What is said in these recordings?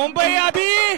मुंबई अभी,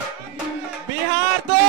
बिहार तो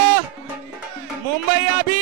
मुंबई अभी।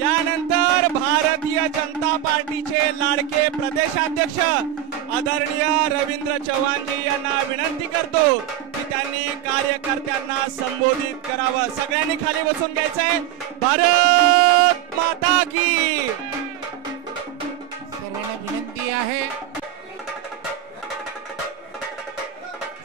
यानंतर भारतीय जनता पार्टीचे लाडके प्रदेशाध्यक्ष आदरणीय रवींद्र चव्हाणजी यांना विनंती करतो की त्यांनी कार्यकर्त्यांना संबोधित करावं। सगळ्यांनी खाली बसून घ्यायचंय। भारत माता की।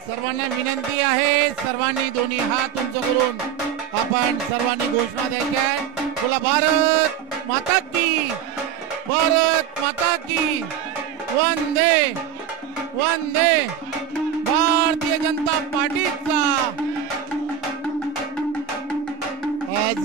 सर्वांना विनंती आहे, सर्वांनी दोन्ही हात उंच करून आपण सर्वांनी घोषणा द्यायची आहे। बोला भारत माता की, भारत माता की। वंदे वंदे भारतीय जनता पार्टीचा। आज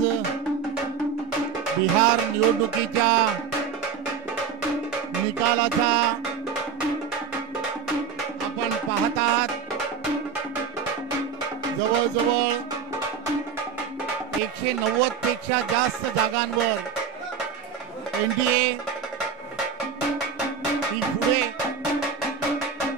बिहार निवडणुकीच्या निकालाचा आपण पाहतात। जवळजवळ 190 पेक्षा जास्त जागांवर एनडीए ही पुढे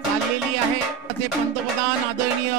चाललेली आहे। पंतप्रधान आदरणीय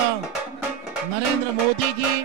नरेंद्र मोदीजी,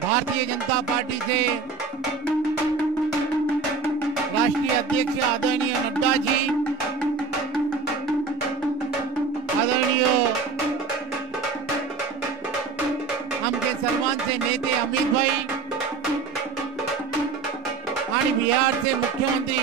भारतीय जनता पार्टीचे राष्ट्रीय अध्यक्ष आदरणीय नड्डाजी, आदरणीय आमचे सर्वांचे नेते अमित भाई आणि बिहारचे मुख्यमंत्री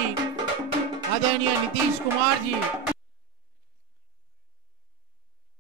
आदरणीय नितीश कुमार जी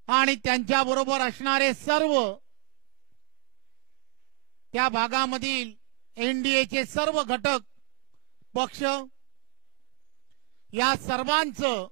आणि त्यांच्या बरोबर असणारे सर्व त्या भागामधील एनडीएचे सर्व घटक पक्ष, या सर्वांचं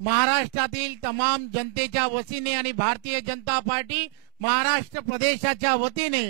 महाराष्ट्रातील तमाम जनतेच्या वतीने आणि भारतीय जनता पार्टी महाराष्ट्र प्रदेशाच्या वतीने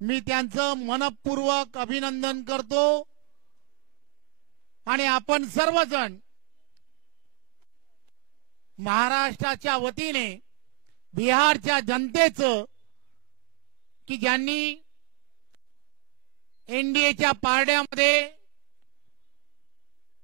मी त्यांचं मनपूर्वक अभिनंदन करतो। आणि आपण सर्वजण महाराष्ट्राच्या वतीने बिहारच्या जनतेचं, की ज्यांनी एनडीएच्या पारड्यामध्ये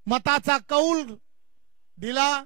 मताचा कौल दिला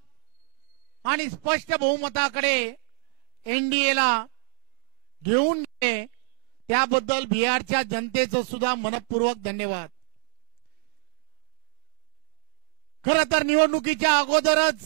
आणि स्पष्ट बहुमताकडे एनडीएला घेऊन गेले, त्याबद्दल बिहारच्या जनतेचं सुद्धा मनपूर्वक धन्यवाद। खरं तर निवडणुकीच्या अगोदरच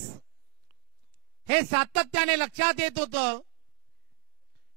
हे सातत्याने लक्षात येत होतं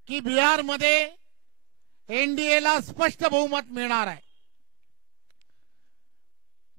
की बिहारमध्ये एनडीएला स्पष्ट बहुमत मिळणार आहे।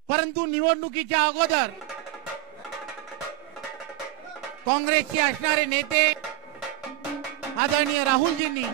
परंतु निवडणुकीच्या अगोदर काँग्रेसचे असणारे नेते आदरणीय राहुलजींनी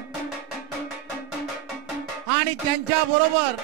आणि त्यांच्या बरोबर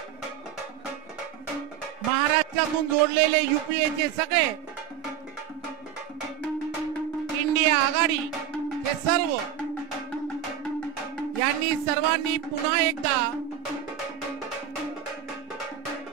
महाराष्ट्रातून जोडलेले यूपीएचे सगळे इंडिया आघाडी हे सर्व यांनी सर्वांनी पुन्हा एकदा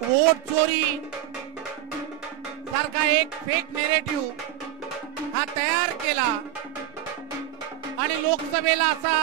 वोट चोरी सारखा एक फेक नेरेटिव्ह हा तयार केला आणि लोकसभेला असा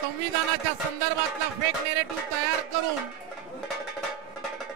संविधानाच्या संदर्भातला फेक नेरेटिव्ह तयार करून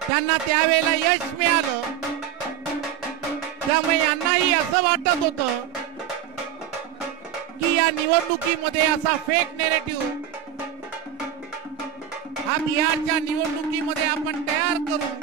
त्यांना त्यावेळेला यश मिळालं। त्यामुळे यांनाही असं वाटत होतं की या निवडणुकीमध्ये असा फेक नेरेटिव्ह हा बिहारच्या निवडणुकीमध्ये आपण तयार करू।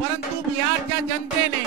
परंतु बिहारच्या जनतेने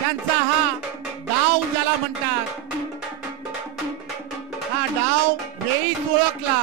त्यांचा हा डाव ज्याला म्हणतात, हा डाव वेळीच ओळखला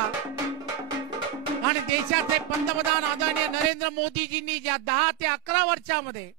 आणि देशाचे पंतप्रधान आदरणीय नरेंद्र मोदीजींनी ज्या 10 ते 11 वर्षामध्ये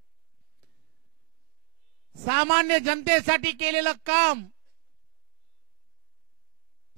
सामान्य जनतेसाठी केलेलं काम,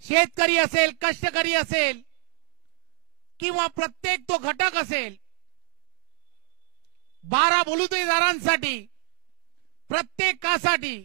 शेतकरी असेल, कष्टकरी असेल किंवा प्रत्येक तो घटक असेल, 12 बलुतेदारांसाठी, प्रत्येकासाठी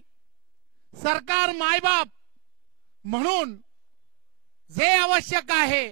सरकार मायबाप म्हणून जे आवश्यक आहे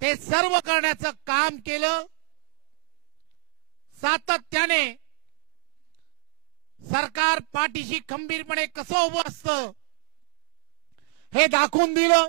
ते सर्व करण्याचं काम केलं। सातत्याने सरकार पाठीशी खंबीरपणे कसं उभं असतं हे दाखवून दिलं।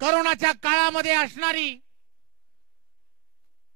कोरोनाच्या काळामध्ये असणारी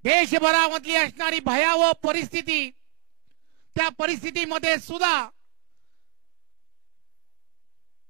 देशभरामधली असणारी भयावह परिस्थिती, त्या परिस्थितीमध्ये सुद्धा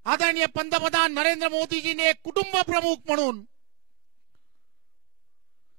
आदरणीय पंतप्रधान नरेंद्र मोदीजींनी एक कुटुंब प्रमुख म्हणून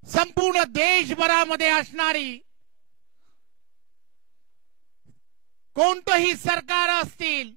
संपूर्ण देशभरामध्ये असणारी कोणतंही सरकार असतील,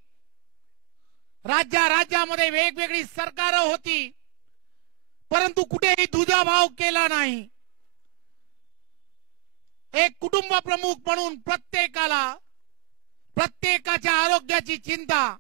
राज्यामध्ये वेगवेगळी सरकार होती, परंतु कुठेही दुजाभाव केला नाही. एक कुटुंब प्रमुख म्हणून प्रत्येकाच्या आरोग्याची चिंता,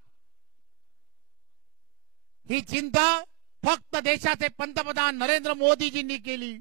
ही चिंता फक्त देशाचे पंतप्रधान नरेंद्र मोदीजींनी केली.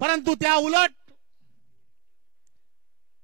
परंतु त्या उलट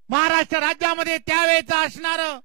महाराष्ट्र राज्यामध्ये त्यावेळेचं असणारं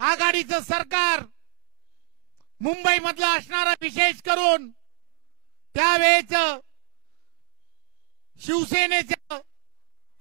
आघाडीचं सरकार, मुंबई मधलं असणारं विशेष करून त्यावेळेचं शिवसेनेचं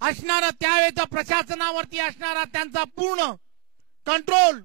असणारं त्यावेळेचं प्रशासनावरती असणारा त्यांचा पूर्ण कंट्रोल,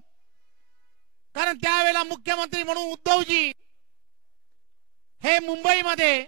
कारण त्यावेळेला मुख्यमंत्री म्हणून उद्धवजी हे मुंबईमध्ये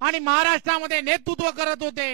आणि महाराष्ट्रामध्ये नेतृत्व करत होते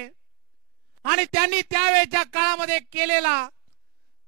आणि त्यांनी त्यावेळेच्या काळामध्ये केलेला,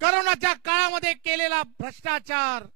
करोनाच्या काळामध्ये केलेला भ्रष्टाचार,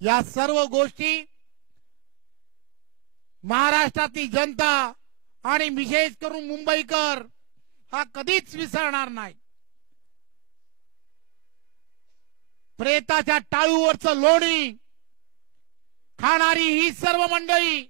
या सर्व गोष्टी महाराष्ट्रातली जनता आणि विशेष करून मुंबईकर हा कधीच विसरणार नाही. प्रेताच्या टाळूवरचं लोणी खाणारी ही सर्व मंडळी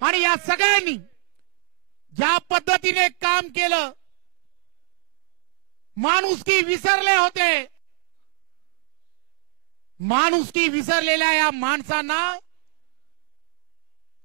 आणि या सगळ्यांनी ज्या पद्धतीने काम केलं, माणुसकी विसरले होते. माणुसकी विसरलेल्या या माणसांना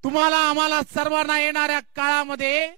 तुम्हाला आम्हाला सर्वांना येणाऱ्या काळामध्ये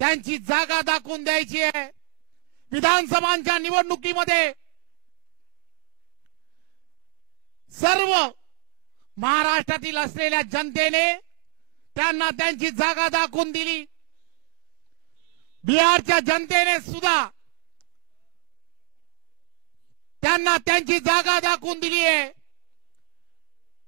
त्यांची जागा दाखवून द्यायची आहे. विधानसभांच्या निवडणुकीमध्ये सर्व महाराष्ट्रातील असलेल्या जनतेने त्यांना त्यांची जागा दाखवून दिली. बिहारच्या जनतेने सुद्धा त्यांना त्यांची जागा दाखवून दिली आहे.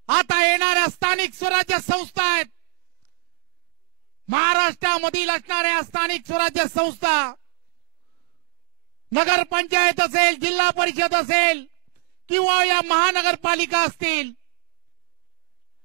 आता येणाऱ्या स्थानिक स्वराज्य संस्था आहेत, महाराष्ट्रामधील असणाऱ्या स्थानिक स्वराज्य संस्था, नगरपंचायत असेल, जिल्हा परिषद असेल किंवा या महानगरपालिका असतील,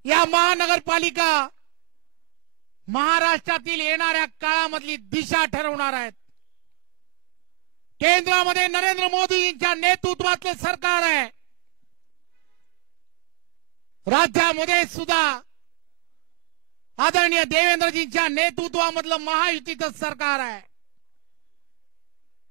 या महानगरपालिका महाराष्ट्रातील येणाऱ्या काळामधली दिशा ठरवणार आहेत. केंद्रामध्ये नरेंद्र मोदींच्या नेतृत्वातले सरकार आहे, राज्यामध्ये सुद्धा आदरणीय देवेंद्रजींच्या नेतृत्वामधलं महायुतीचं सरकार आहे.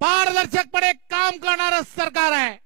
पारदर्शकपणे काम करणारं सरकार आहे.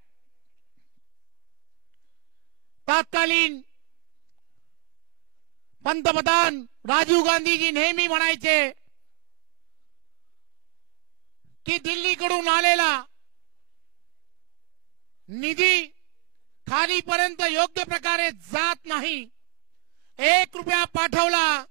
तत्कालीन पंतप्रधान राजीव गांधीजी नेहमी म्हणायचे की दिल्लीकडून आलेला निधी खालीपर्यंत योग्य प्रकारे जात नाही. 1 रुपया पाठवला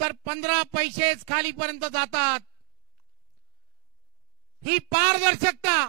तर 15 पैसेच खालीपर्यंत जातात. ही पारदर्शकता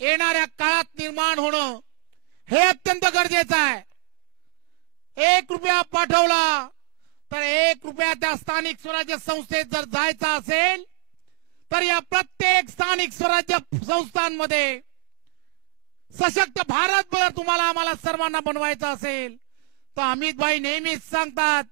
येणाऱ्या काळात निर्माण होणं हे अत्यंत गरजेचं आहे. 1 रुपया पाठवला तर 1 रुपया त्या स्थानिक स्वराज्य संस्थेत जर जायचा असेल तर या प्रत्येक स्थानिक स्वराज्य संस्थांमध्ये सशक्त भारत जर तुम्हाला आम्हाला सर्वांना बनवायचा असेल तर अमितभाई नेहमीच सांगतात,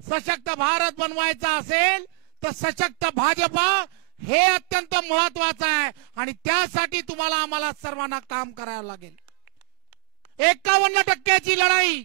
सशक्त भारत बनवायचा असेल तर सशक्त भाजपा हे अत्यंत महत्वाचं आहे आणि त्यासाठी तुम्हाला आम्हाला सर्वांना काम करावं लागेल. 51% लढाई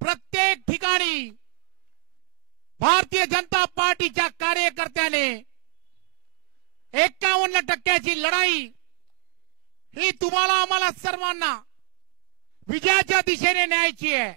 प्रत्येक ठिकाणी भारतीय जनता पार्टीच्या कार्यकर्त्याने 51% लढाई ही तुम्हाला आम्हाला सर्वांना विजयाच्या दिशेने न्यायची आहे.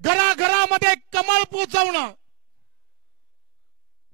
घराघरामध्ये कमळ पोचवणं,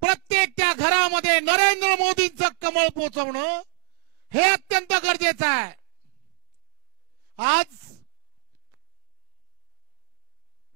प्रत्येक त्या घरामध्ये नरेंद्र मोदींचं कमळ पोचवणं हे अत्यंत गरजेचं आहे. आज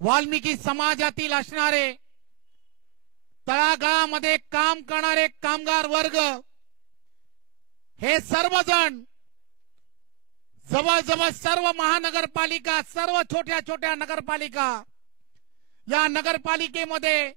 वाल्मिकी समाजातील असणारे तळागाळामध्ये काम करणारे कामगार वर्ग हे सर्वजण जवळजवळ सर्व महानगरपालिका, सर्व छोट्या छोट्या नगरपालिका, या नगरपालिकेमध्ये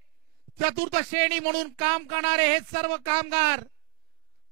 चतुर्थ श्रेणी म्हणून काम करणारे हे सर्व कामगार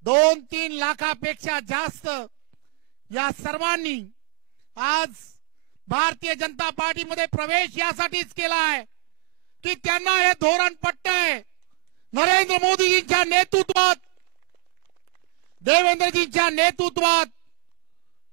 2-3 लाखापेक्षा जास्त या सर्वांनी आज भारतीय जनता पार्टीमध्ये प्रवेश यासाठीच केलाय की त्यांना हे धोरण पटतंय. नरेंद्र मोदीजींच्या नेतृत्वात, देवेंद्रजींच्या नेतृत्वात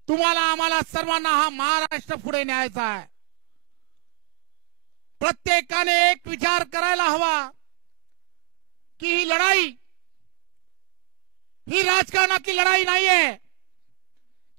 तुम्हाला आम्हाला सर्वांना हा महाराष्ट्र पुढे न्यायचा आहे. प्रत्येकाने एक विचार करायला हवा की ही लढाई ही राजकारणातली लढाई नाहीये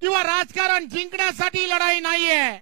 किंवा राजकारण जिंकण्यासाठी लढाई नाहीये.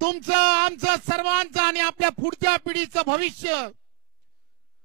तुमचं, आमचं, सर्वांचं आणि आपल्या पुढच्या पिढीचं भविष्य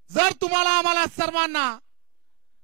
जर तुम्हाला आम्हाला सर्वांना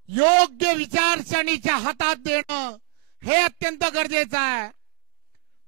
योग्य विचारसरणीच्या हातात देणं हे अत्यंत गरजेचं आहे.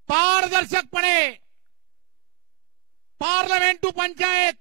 पारदर्शकपणे पार्लमेंट टू पंचायत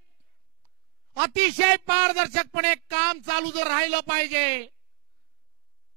अतिशय पारदर्शकपणे काम चालू जर राहिलं पाहिजे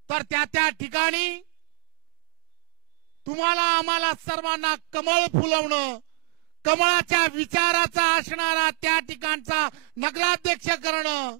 तर त्या ठिकाणी तुम्हाला आम्हाला सर्वांना कमळ फुलवणं, कमळाच्या विचाराचा असणारा त्या ठिकाणचा नगराध्यक्ष करणं,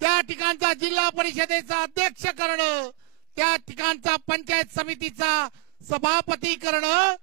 त्या ठिकाणचा जिल्हा परिषदेचा अध्यक्ष करणं, त्या ठिकाणचा पंचायत समितीचा सभापती करणं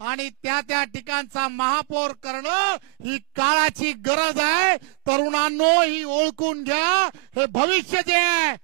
आणि त्या ठिकाणचा महापौर करणं ही काळाची गरज आहे. तरुणांनो, ही ओळखून घ्या. हे भविष्य जे आहे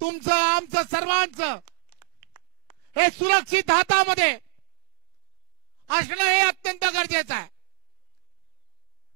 तुमचं, आमचं, सर्वांचं, हे सुरक्षित हातामध्ये असणं हे अत्यंत गरजेचं आहे.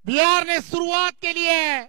बिहारने सुरुवात केली आहे.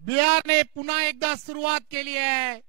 बिहारने पुन्हा एकदा सुरुवात केली आहे.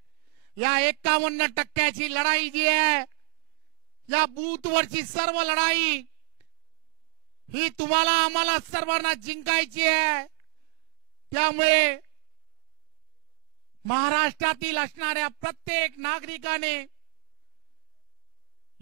या 51% लढाई जी आहे, या बूथवरची सर्व लढाई ही तुम्हाला आम्हाला सर्वांना जिंकायची आहे. त्यामुळे महाराष्ट्रातील असणाऱ्या प्रत्येक नागरिकाने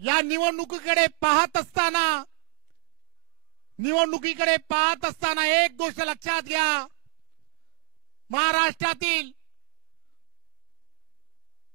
या निवडणुकीकडे पाहत असताना एक गोष्ट लक्षात घ्या. महाराष्ट्रातील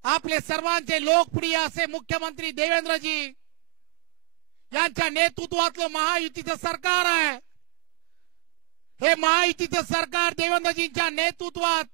आपले सर्वांचे लोकप्रिय असे मुख्यमंत्री देवेंद्रजी यांच्या नेतृत्वातलं महायुतीचं सरकार आहे. हे महायुतीचं सरकार देवेंद्रजींच्या नेतृत्वात,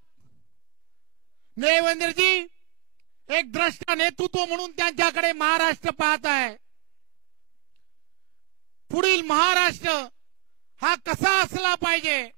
देवेंद्रजी एक द्रष्टा नेतृत्व म्हणून त्यांच्याकडे महाराष्ट्र पाहत आहे. पुढील महाराष्ट्र हा कसा असला पाहिजे,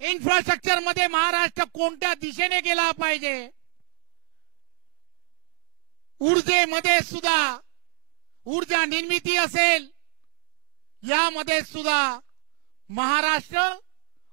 इन्फ्रास्ट्रक्चर मध्ये महाराष्ट्र कोणत्या दिशेने गेला पाहिजे, ऊर्जेमध्ये सुद्धा, ऊर्जा निर्मिती असेल यामध्ये सुद्धा महाराष्ट्र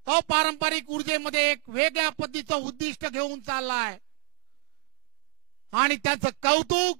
अपारंपरिक ऊर्जेमध्ये एक वेगळ्या पद्धतीचं उद्दिष्ट घेऊन चाललाय. आणि त्याचं कौतुक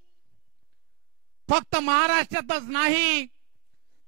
फक्त महाराष्ट्रातच नाही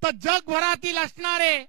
तर जगभरातील असणारे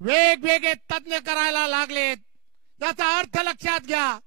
वेगवेगळे तज्ञ करायला लागलेत. याचा अर्थ लक्षात घ्या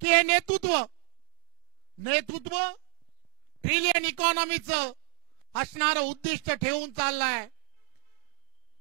की हे नेतृत्व ट्रिलियन इकॉनॉमीचं असणारं उद्दिष्ट ठेवून चाललाय.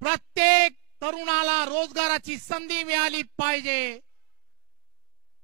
प्रत्येक तरुणाला रोजगाराची संधी मिळाली पाहिजे.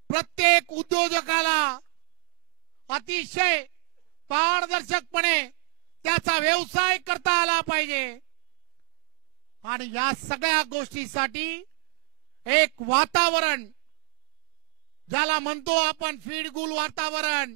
प्रत्येक उद्योजकाला अतिशय पारदर्शकपणे त्याचा व्यवसाय करता आला पाहिजे. आणि या सगळ्या गोष्टीसाठी एक वातावरण, ज्याला म्हणतो आपण फीडगुल वातावरण,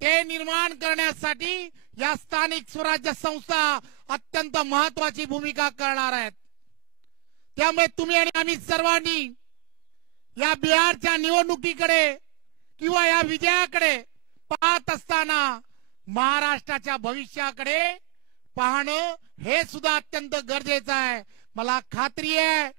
ते निर्माण करण्यासाठी या स्थानिक स्वराज्य संस्था अत्यंत महत्वाची भूमिका करणार आहेत. त्यामुळे तुम्ही आणि आम्ही सर्वांनी या बिहारच्या निवडणुकीकडे किंवा या विजयाकडे पाहत असताना महाराष्ट्राच्या भविष्याकडे पाहणं हे सुद्धा अत्यंत गरजेचं आहे. मला खात्री आहे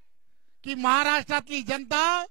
की महाराष्ट्रातली जनता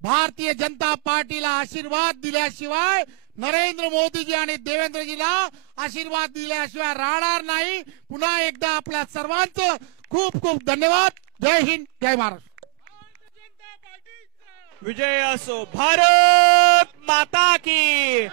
भारतीय जनता पार्टीला आशीर्वाद दिल्याशिवाय, नरेंद्र मोदीजी आणि देवेंद्रजीला आशीर्वाद दिल्याशिवाय राहणार नाही. पुन्हा एकदा आपल्या सर्वांचं खूप खूप धन्यवाद. जय हिंद, जय महाराष्ट्र. विजय असो. भारत माता की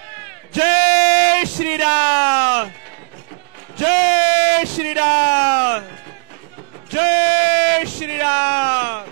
जय श्रीराम, जय श्रीराम, जय श्रीराम.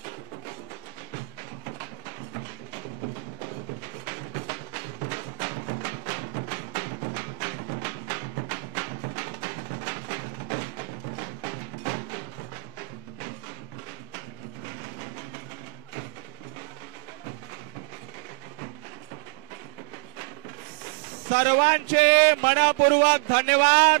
सर्वांचे मनपूर्वक धन्यवाद।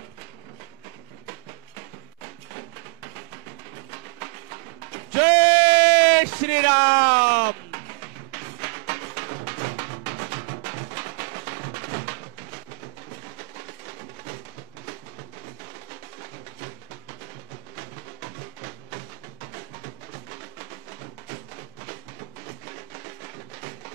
जय श्री राम।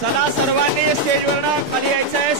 चला सर्वांनी स्टेजवर खाली यायचं आहे।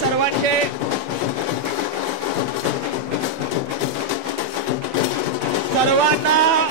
सर्वांना